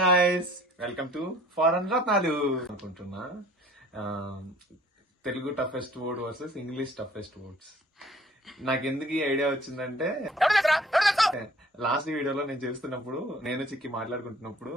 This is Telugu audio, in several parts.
గైస్, వెల్కమ్ టు ఫారెన్ రత్నాలు అనుకుంటున్నా. Telugu toughest word versus English toughest words. నాకు ఎందుకు ఈ ఐడియా వచ్చిందంటే, లాస్ట్ వీడియోలో నేను చేస్తున్నప్పుడు, నేను చిక్కి మాట్లాడుకుంటున్నప్పుడు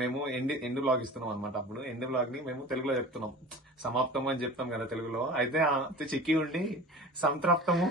మేము ఎండ్ బ్లాగ్ ఇస్తున్నాం అనమాట. అప్పుడు ఎండ్ బ్లాగ్ ని మేము తెలుగులో చెప్తున్నాం, సమాప్తము అని చెప్తాం కదా తెలుగులో. అయితే చిక్కి ఉండి సంతృప్తము,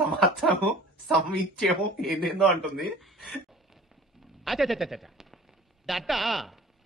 సమాప్తము, సమీక్షము ఏందేందో అంటుంది.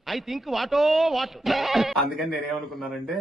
ఐ థింక్ వాట్ అందుకని నేనేమనుకున్నానంటే,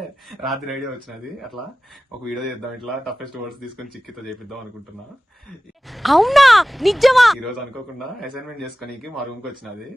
రాత్రి ఐడియా వచ్చినది, అట్లా ఒక వీడియో చేద్దాం, ఇట్లా టఫెస్ట్ వర్డ్స్ తీసుకొని చిక్కితో చేపిద్దాం అనుకుంటున్నా. అవునా, నిజమా? ఈ రోజు అనుకోకుండా అసైన్మెంట్ చేసుకోనికి మా రూమ్ కి వచ్చినది,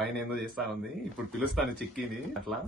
పైన ఏందో చేస్తా ఉంది. ఇప్పుడు పిలుస్తాను చిక్కిని, అట్లా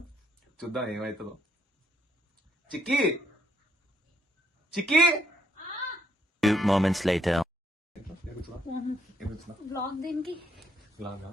చూద్దాం ఏమవుతుందో. చిక్కి చిక్కి moments later. బ్లాగ్ దేనికి? లాగా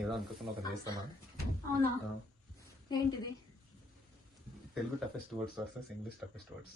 ఏదో అనుకుంటున్నా, ఒకటి చేస్తానా? అవునా, ఏంటిది? Telugu toughest words versus English toughest words.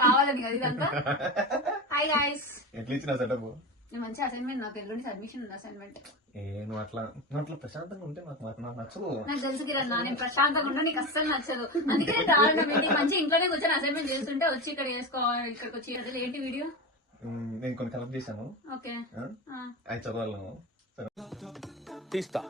కావాలని కదా ఇదంతా? హాయ్ గైస్, ఎట్లా ఇచ్చిన సెటప్? మంచి అసైన్మెంట్, నాకు ఎల్లుండి సబ్మిషన్ ఉంది అసైన్మెంట్. నువ్వు అట్లా ప్రశాంతంగా ఉంటే నాకు నచ్చదు. నాకు తెలుసు కిరణ్, నేను ప్రశాంతంగా ఉంటే నీకు అస్సలు నచ్చదు. అందుకే నేను రావడం ఏంటి, మంచి ఇంట్లోనే కూర్చొని అసైన్మెంట్ చేస్తుంటే వచ్చి ఇక్కడ చేసుకోవాలి. ఇక్కడికి వచ్చి అసలు ఏంటి వీడియో? నేను కొన్ని కలెక్ట్ చేశాను, ఓకే అవి చదవాలి. తీస్తా,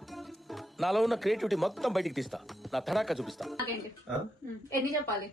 నాలో ఉన్న క్రియేటివిటీ మొత్తం బయటికి తీస్తా, నా తడాకా చూపిస్తా. నాకేంటి, ఎన్ని చెప్పాలి?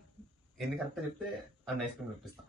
ఎన్ని కరెక్ట్ చెప్తే అన్ని ఐస్ క్రీమ్ ఇప్పిస్తా.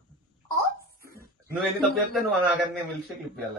నువ్వు ఎన్ని తప్పు చెప్తే నువ్వు నాకన్నీ మిల్క్ షేక్ ఇప్పియాల.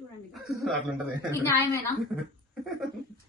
చూడండి, అట్లుంటది. ఇది న్యాయమేనా?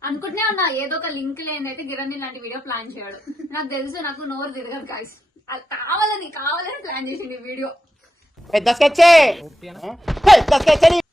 అనుకుంటూనే ఉన్నా ఏదో ఒక లింక్ లేనైతే గిరణ్ ఇలాంటి వీడియో ప్లాన్ చేయడు. నాకు తెలుసు, నాకు నోరు తిరగదు గాయస్. అది కావాలని ప్లాన్ చేసింది వీడియో.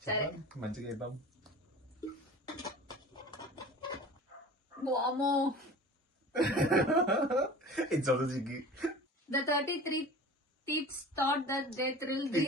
సరే, మంచిగా ఇద్దాం. వామో. ఇది చదువు చిక్కి. The 33 thieves thought that they thrilled the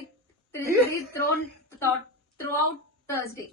thrown throughout Thursday.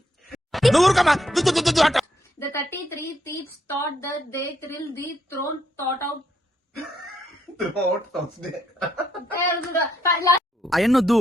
The 33 thieves thought that they thrilled the thrown thought out. Throughout Thursday. అయన్నొద్దు,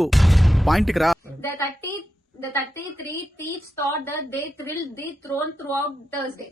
పాయింట్కి రా. The 33 thieves thought that they thrilled the throne throughout Thursday.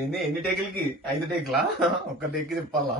ఎన్ని టేకులకి? 5 టేకులా? ఒక్క టేక్ చెప్పాలా?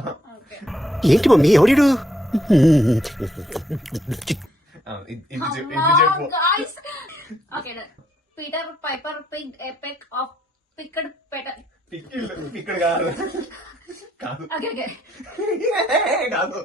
ఏంటి మమ్మీ, ఎవడు? ఇది చెప్పు. Okay, Peter Piper picked a peck of picked petal. ఇక్కడ కాదు Okay. కాదు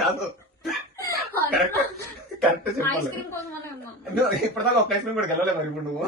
కాదు, కరెక్ట్ ఐస్ చెప్పాలి. క్రీమ్ కోసమనే ఉన్నాం. ఇప్పటిదాకా ఒక్క ఐస్ క్రీమ్ కూడా గెలవలే మరి. ఇప్పుడు నువ్వు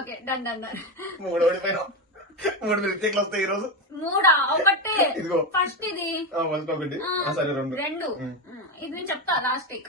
ఓకే, డన్. 3 ఓడిపోయినావు. 3 మిస్టేక్లు వస్తాయి ఈ రోజు. 3 ఒకటే. ఇదిగో ఫస్ట్ ఇది, ఫస్ట్ ఒకటి, సరే 2. ఇది నేను చెప్తా, last take.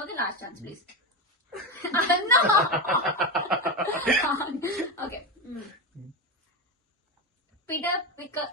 Okay, last chance please. Okay, Peter picker.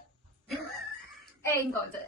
ఇంకోటి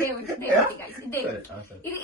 దేవునికి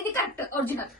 ఇది correct, original.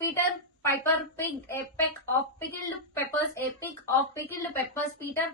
Peter Piper picked a peck of pickled peppers. A peck of pickled peppers. Peter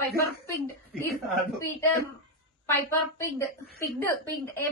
Piper picked. Peter Piper picked a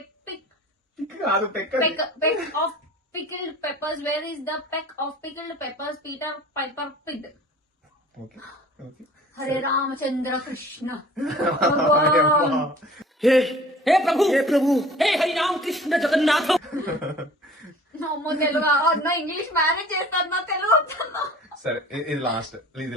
peck of pickled peppers. Where is the peck of pickled peppers? Peter Piper picked. Okay. Hare Ramachandra Krishna. हे प्रभु हे हरि राम कृष्ण जगन्नाथ. అమ్మో, తెలుగు అన్నా, ఇంగ్లీష్ మేనేజ్ చేస్తాను, తెలుగు వస్తున్నా. సరే, ఇది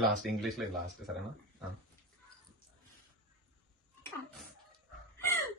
లాస్ట్ ఇంగ్లీష్ లో, ఇది లాస్ట్, సరేనా?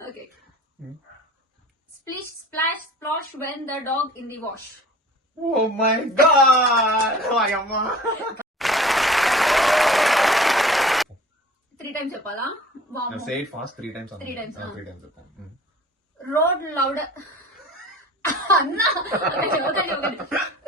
Okay. Splish splash splosh when the dog in the wash. Oh my god! అమ్మా, 3 times చెప్పాలా? say it fast 3 times. 3 times. 3 times చెప్తాను. Road louder. అన్నా,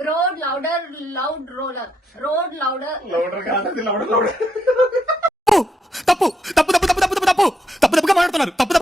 road louder, loud roller. Road louder కాదు, లౌడర్. తప్పు తప్పు తప్పు తప్పు తప్పు తప్పు తప్పుగా మాట్లాడుతున్నారు. తప్పు.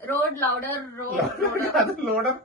Road louder, road roller. Loader.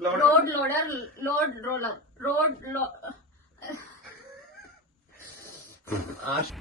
Road loader, load roller. Road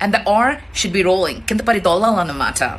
and the R should be rolling. Kinda pari dollalanamata.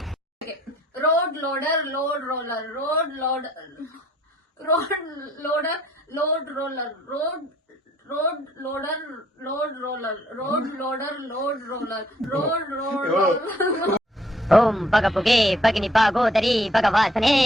Road loader load roller road loader road loader load roller road loader load roller road loader load roller road roller ఓం భగపుగే భగిని భాగోదరి భగవాసనే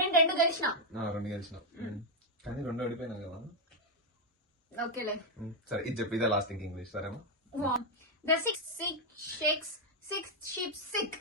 నేను రెండు గెలిచిన రెండు గెలిచిన కానీ రెండు ఓడిపోయినా కదా. ఓకేలే సరే ఇది చెప్పు, ఇదే లాస్ట్ థింక్ ఇంగ్లీష్ సరేనా. The six shakes, six sheep sick.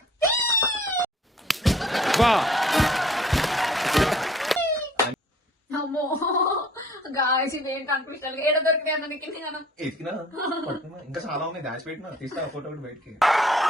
అమ్మో గాయస్ ఇవేం కనిపిస్తాను ఏడ దొరికినాయి అన్నకి నేను ఎతికినా పట్టుకున్నా, ఇంకా చాలా ఉన్నాయి దాచి పెట్టినా, తీస్తా ఫోటో కూడా బయటికి.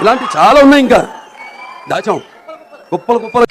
ఇలాంటి చాలా ఉన్నాయి ఇంకా దాచాం కుప్పలు కుప్పలు.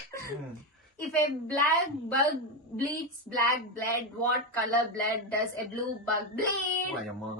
If a black bug bleeds black blood, what color blood does a blue bug bleed? అమ్మా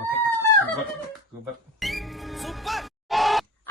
okay super super.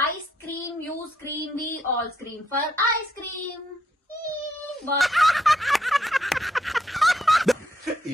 I scream, you scream, we all scream for ice cream. ఈ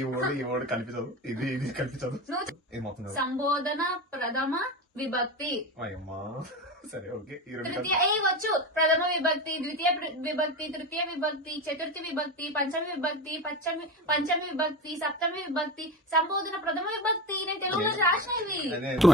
వర్డ్ కనిపించదు, ఇది కనిపించదు. ఏమవుతుంది? సంబోధన ప్రథమ విభక్తి. అమ్మా సరే ఓకే. ఈ రెండు తృతీయ వచ్చు ప్రథమ విభక్తి, ద్వితీయ విభక్తి, తృతీయ విభక్తి, చతుర్థి విభక్తి, పంచమి విభక్తి, పంచమి విభక్తి, సప్తమి విభక్తి, సంబోధన ప్రథమ విభక్తి. నేను తెలుగులో రాసిన ఇవి.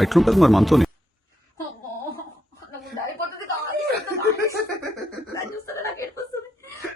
ఎట్లుంటది మరి మనతో?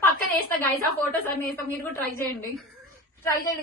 పక్కన వేస్తా గైస్ ఆ ఫోటోస్ అన్ని వేస్తా, మీరు కూడా ట్రై చేయండి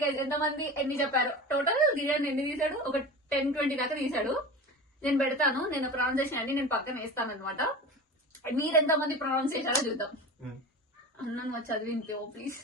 గైస్. ఎంతమంది ఎన్ని చెప్పారు టోటల్ గిజన్ ఎన్ని తీసాడు? ఒక 10-20 దాకా తీసాడు. నేను పెడతాను, నేను ప్రొనౌన్సియేషన్ అన్ని నేను పక్కన వేస్తాను అనమాట. మీరు ఎంతమంది ప్రొనౌన్స్ చేశారో చూద్దాం. అన్న చదివించో ప్లీజ్.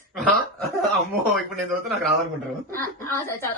అమ్మో ఇప్పుడు నేను చదివితే నాకు రాదనుకుంటారు.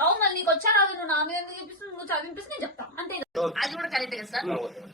అవును మరి నీకు వచ్చా రాదు, నువ్వు నా మీద ఎందుకు చెప్పిస్తున్నావు? నువ్వు చదివిపిస్తే నేను చెప్తా అంతే. అది కూడా కరెక్ట్ కదా సార్,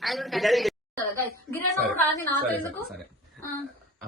అది కూడా కరెక్ట్. గిరణ్ రాని నాకు ఎందుకు?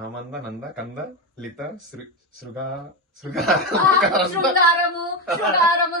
ఆమంద నంద కంద లిత శృంగారము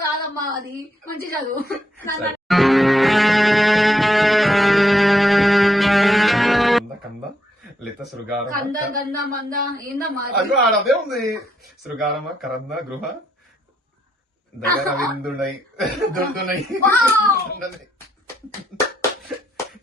కాదమ్మా, అది మంచి చదువు. కంద లిత శృగారం కంద గంధ మంద ఏందమ్మా? అదే ఉంది. శృగారమ కరంద గృహ దగర విందుడై దుందునై.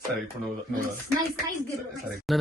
సరే ఇప్పుడు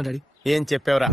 డాడీ ఏం చెప్పావురా?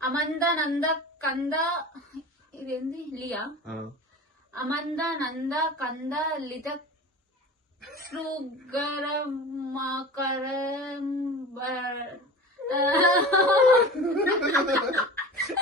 అమంద నంద కంద ఇదేంది లియా? అమంద నంద కంద లిత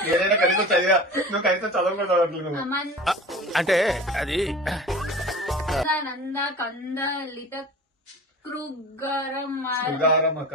నేనైనా కనీసం చదివా, నువ్వు కనీసం చదవకూడదు. అంటే అది నంద కంద లిత శృగారమక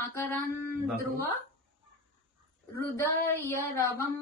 మకరంధ్రువ హృదయ రవం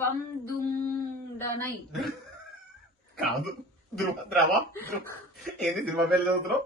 వం దుండనై. కాదు ద్రవ ఏంది ధ్రువ పెళ్లి చదువుతున్నావు?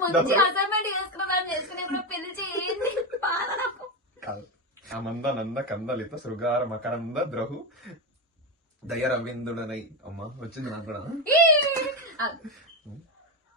మంచి అసైన్మెంట్ చేసుకునే పెళ్లి చేయండి. కాదు. అమంద నంద కందలిత శృగార మకరంద ద్రహు దయ రవీంద్రుడనై. అమ్మా వచ్చింది నాకు కూడా.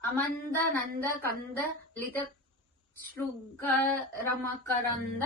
అమంద నంద కంద లిత శృగరమకరంద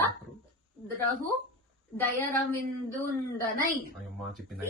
ద్రహు దయ రవీంద్రుడనై. అమ్మా చెప్పింది.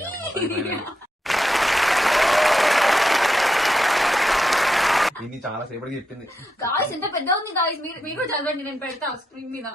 ఇది చాలా సేపటికి చెప్పింది. గాయస్ ఎంత పెద్ద ఉంది గాయస్, మీరు చదవండి, నేను పెడతా స్క్రీన్ మీద.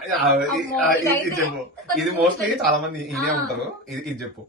చెప్పు, ఇది మోస్ట్లీ చాలా మంది ఇదే ఉంటారు. ఇది చెప్పు.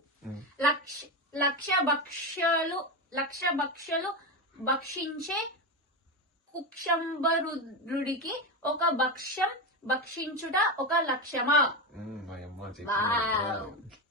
లక్ష భక్షలు భక్షించే కుక్షంబరుడికి ఒక భక్ష్యం భక్షించుట ఒక లక్ష్యమా?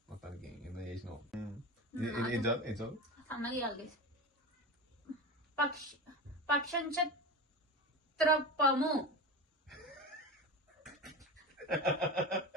మొత్తానికి ఏదో చేసినావు. పక్షంచత్రపము.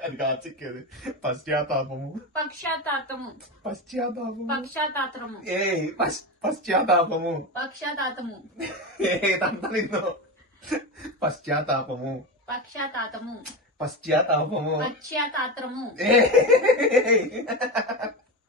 అది కాదు చిక్కేది. పశ్చాత్తాపము. పక్షాతాతము. పశ్చాత్తాపము. ఏ పశ్చాత్తాపము. పక్షాతాతము. ఏ తంత నిన్ను. పశ్చాత్తాపము. పక్షాతాతము. పశ్చాత్తాపము. పశ్చాత్తాత్రము.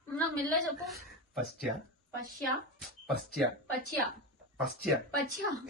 నాకు మెల్ల చెప్పు. పశ్చా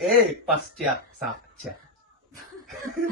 ఏ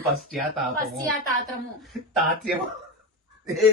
పశ్చాత్తాపము. తాత్యము.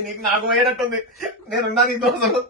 నీకు నాకు పోయేటట్టుంది. నేనున్నా నీతో అసలు.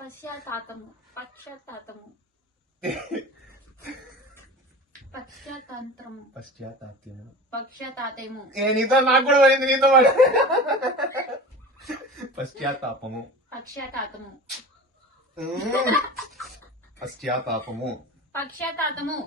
పశ్చాత్తాపము పశ్చాత్తాపము పశ్చాత్తంత్రము పశ్చాత్తాప్యము. పశ్చాత్తాపము నీతో నాకు కూడా పోయింది, నీతో పడి. పశ్చాత్తాపము. పశ్చాత్తాపము పశ్చాత్తాపము. పశ్చాత్తాపము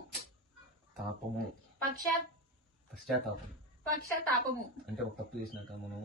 తాపము. పశ్చాత్తాపం పశ్చాత్తాపము అంటే ఒక తప్పు చేసినాక మనం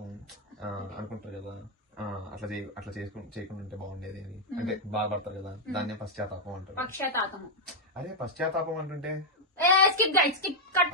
అనుకుంటారు కదా, అట్లా చేయకుండా ఉంటే బాగుండేది అని, అంటే బాధపడతారు కదా, దాన్నే పశ్చాత్తాపం అంటారు. పశ్చాత్తాపము. అరే పశ్చాత్తాపం అంటుంటే స్కిప్ గైస్ స్కిప్ కట్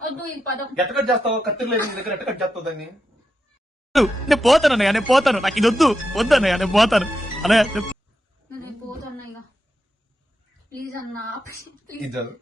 వద్దు ఈ పదం. ఎట్ట కట్ చేస్తావు? కత్తిరి లేదు నీ దగ్గర, ఎట్ట కట్ చేస్తావు దాన్ని? నేను పోతానన్నయ్య, నేను పోతాను. నాకు ఇది వద్దన్నయ్య, నేను పోతాను అన్నయ్య. నేను పోతున్నా ఇక. ప్లీజ్ అన్నా ప్లీజ్. ఇది చదువు.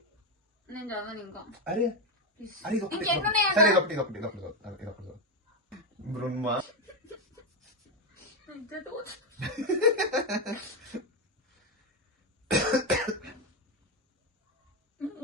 నేను చదవను ఇంకా. అరే ప్లీజ్. అరే ఇదొకటి, ఇంకెన్నున్నాయి సరే అన్నా? ఇదొకటి చదువు. బ్రహ్మ.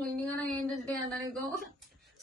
ఇండిగానే ఏం చెప్తే అన్నా నీకు?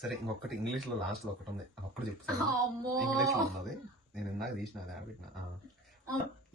సరే ఇంకొకటి ఇంగ్లీష్ లో లాస్ట్ లో ఒకటి ఉంది, అప్పుడు చెప్తాను. అమ్మో. ఇంగ్లీష్ లో ఉన్నది, నేను ఇందాక తీసిన అది పెట్టిన.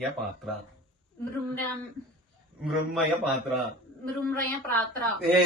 ఏ పాత్ర? మృన్మయ పాత్ర. మృమ్రయ పాత్ర. ఏ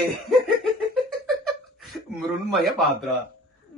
మృన్మయ పాత్ర.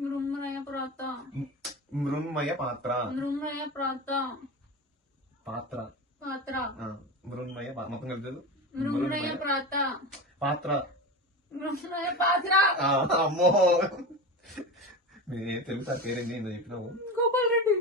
మృమ్రయ పాత్ర. మృన్మయ పాత్ర. మృమ్రయ పాత్ర. పాత్ర. పాత్ర. మృన్మయ మొత్తం కలిపి మృమ్రయ పాత్ర. పాత్ర. మృమ్రయ పాత్ర. అమ్మో తెలుగు సార్ పేరేంటి ఏందో చెప్పినావు? గోపాల్ రెడ్డి.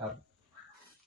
సార్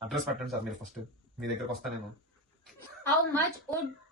అడ్రస్ పెట్టండి సార్, మీరు ఫస్ట్ మీ దగ్గరకు వస్తా నేను. How much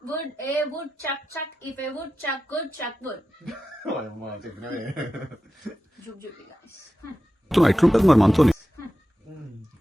would a woodchuck chuck if a woodchuck could chuck wood? అమ్మా చెప్పినవే. Jubi guys. ఎట్లుంటది మరి మనతో?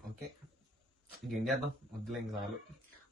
ఓకే ఇంకేం చేద్దాం, వద్దులే ఇంక చాలు.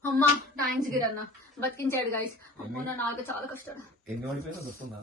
అమ్మా థ్యాంక్స్ గిరన్న, బతికించాడు గైస్. అమ్మో నా నాకు చాలా కష్టం. ఎన్ని ఓడిపోయినా గుర్తుందా?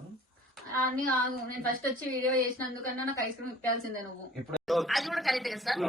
అన్ని కాదు, నేను ఫస్ట్ వచ్చి వీడియో చేసినందుకన్నా నాకు ఐస్ క్రీమ్ ఇప్పాల్సిందే నువ్వు. ఇప్పుడు అది కూడా కరెక్ట్ కదా సార్,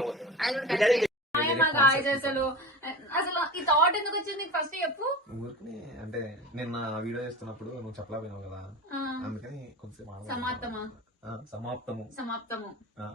అది కూడా కరెక్ట్. గాయస్ అసలు ఈ థాట్ ఎందుకు వచ్చింది నీకు ఫస్ట్ చెప్పు. ఊరికి అంటే నిన్న వీడియో చేస్తున్నప్పుడు నువ్వు చెప్పలేకపోయినావు కదా, అందుకని కొంచెం సమాప్తమా? సమాప్తము. సమాప్తము.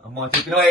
అమ్మా చెప్పినవా?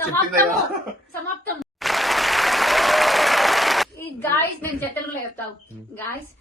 సమాప్తము. సమాప్తము. ఈ గాయస్ నేను తెలుగులో చెప్తాను. గాయస్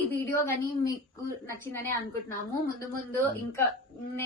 ఈ వీడియో గానీ మీకు నచ్చిందని అనుకుంటున్నాము. ముందు ముందు ఇంకా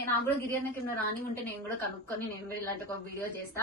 నాకు కూడా గిరియన్న కింద రాని ఉంటే నేను కూడా కనుక్కొని నేను కూడా ఇలాంటి ఒక వీడియో చేస్తా.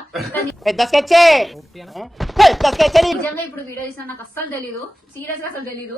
నిజంగా ఇప్పుడు వీడియో చేసినా నాకు అస్సలు తెలీదు, సీరియస్ గా అసలు తెలీదు.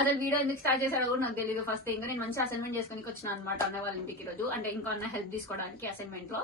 అసలు వీడియో ఎందుకు స్టార్ట్ చేశాడో కూడా నాకు తెలీదు. ఫస్ట్ ఇంకా నేను మంచి అసైన్మెంట్ చేసుకుని వచ్చిన అనమాట అన్న వాళ్ళ ఇంటికి రోజు, అంటే ఇంకో అన్న హెల్ప్ తీసుకోవడానికి అసైన్మెంట్ లో.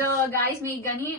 సో గాయస్ మీకు గానీ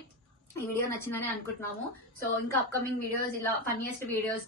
ఈ వీడియో నచ్చిందని అనుకుంటున్నాము. సో ఇంకా అప్కమింగ్ వీడియోస్ ఇలా ఫన్నీయెస్ట్ వీడియోస్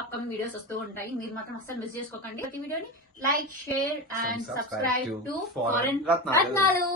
అప్కమింగ్ వీడియోస్ వస్తూ ఉంటాయి. మీరు మాత్రం అస్సలు మిస్ చేసుకోకండి. ప్రతి వీడియోని like, share and subscribe to foreign రత్నాలు.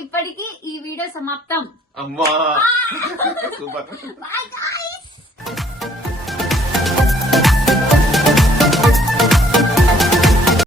ఇప్పటికి ఈ వీడియో సమాప్తం. అమ్మా సూపర్.